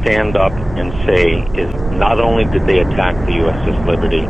stand up and say is not only did they attack the USS Liberty,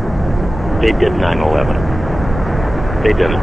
they did 9/11. They did it.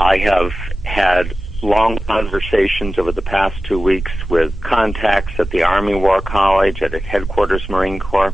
I have had long conversations over the past 2 weeks with contacts at the Army War College, at Headquarters Marine Corps,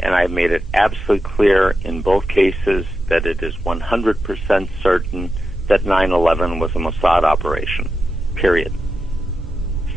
and I've made it absolutely clear in both cases that it is 100% certain that 9/11 was a Mossad operation, period.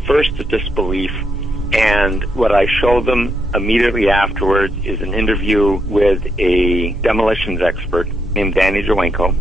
First, the disbelief, and what I show them immediately afterwards is an interview with a demolitions expert named Danny Jawenko,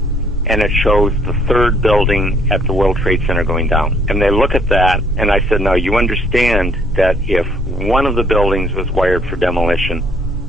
and it shows the third building at the World Trade Center going down. And they look at that, and I said, now you understand that if one of the buildings was wired for demolition,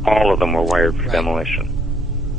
all of them were wired for demolition.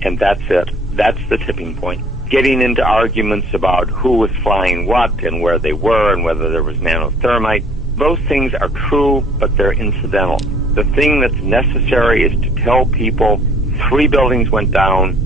And that's it. That's the tipping point. Getting into arguments about who was flying what and where they were and whether there was nanothermite, those things are true, but they're incidental. The thing that's necessary is to tell people 3 buildings went down,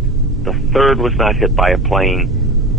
the third was not hit by a plane,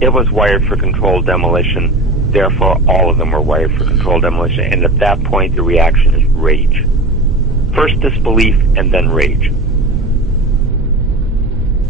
it was wired for controlled demolition, therefore all of them were wired for controlled demolition, and at that point the reaction is rage. First disbelief and then rage.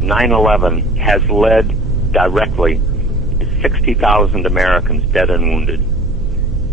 9/11 has led directly to 60,000 Americans dead and wounded.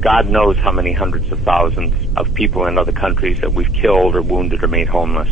God knows how many hundreds of thousands of people in other countries that we've killed or wounded or made homeless.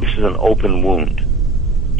This is an open wound.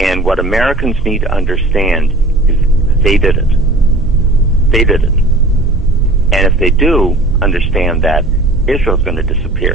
And what Americans need to understand is they did it. They did it. And if they do understand that, Israel's going to disappear.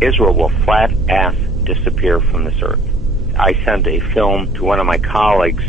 Israel will flat-ass disappear from this earth. I sent a film to one of my colleagues,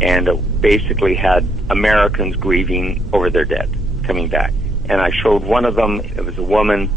and it basically had Americans grieving over their dead, coming back. And I showed one of them, it was a woman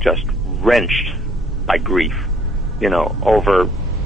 just wrenched by grief,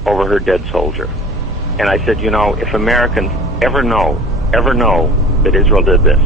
over her dead soldier. And I said, if Americans ever know that Israel did this,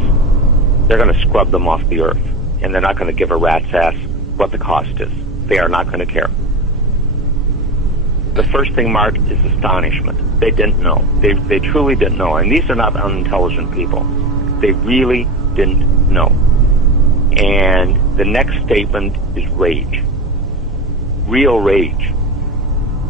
they're going to scrub them off the earth. And they're not going to give a rat's ass what the cost is. They are not going to care. The first thing, Mark, is astonishment. They didn't know. They truly didn't know. And these are not unintelligent people. They really didn't know. And the next statement is rage. Real rage.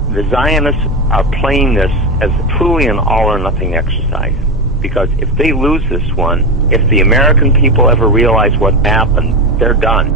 The Zionists are playing this as truly an all-or-nothing exercise. Because if they lose this one, if the American people ever realize what happened, they're done.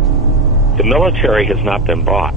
The military has not been bought.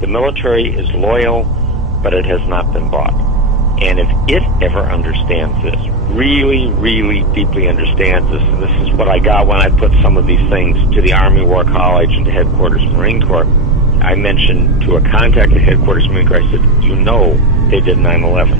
The military is loyal, but it has not been bought. And if it ever understands this, really, really deeply understands this, and this is what I got when I put some of these things to the Army War College and to Headquarters Marine Corps, I mentioned to a contact at Headquarters Marine Corps, I said, they did 9/11.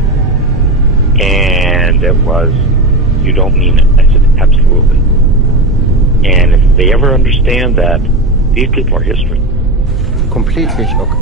And it was, you don't mean it. I said, absolutely. And if they ever understand that, these people are history. Completely shocked.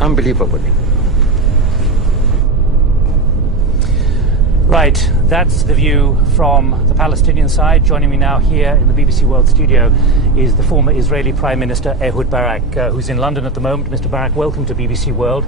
Unbelievable. Right, that's the view from the Palestinian side. Joining me now here in the BBC World studio is the former Israeli Prime Minister Ehud Barak, who's in London at the moment. Mr. Barak, welcome to BBC World.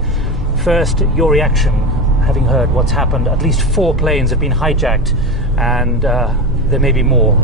First, your reaction, having heard what's happened. At least 4 planes have been hijacked, and there may be more.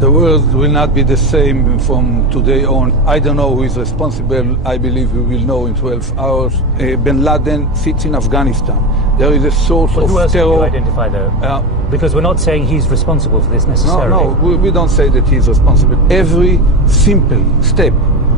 The world will not be the same from today on. I don't know who is responsible. I believe we will know in 12 hours. Bin Laden sits in Afghanistan. There is a source of who else terror. Can you identify, though? Because we're not saying he's responsible for this necessarily. No, we don't say that he's responsible. Every simple step,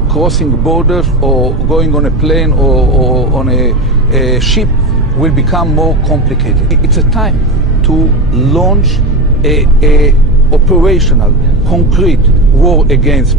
crossing borders or going on a plane or on a ship, will become more complicated. It's a time to launch a operational, concrete war against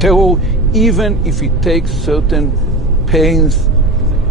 terror, even if it takes certain pains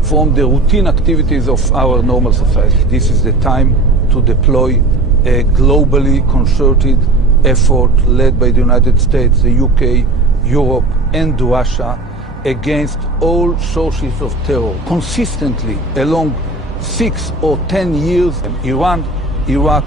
from the routine activities of our normal society. This is the time to deploy a globally concerted effort led by the United States, the UK, Europe, and Russia against all sources of terror. Consistently, along 6 or 10 years, Iran, Iraq,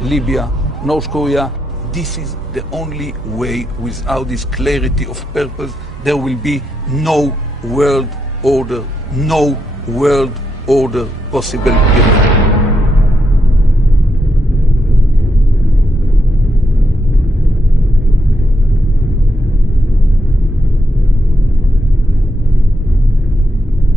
Libya, North Korea, this is the only way. Without this clarity of purpose, there will be no world order, no world order possible.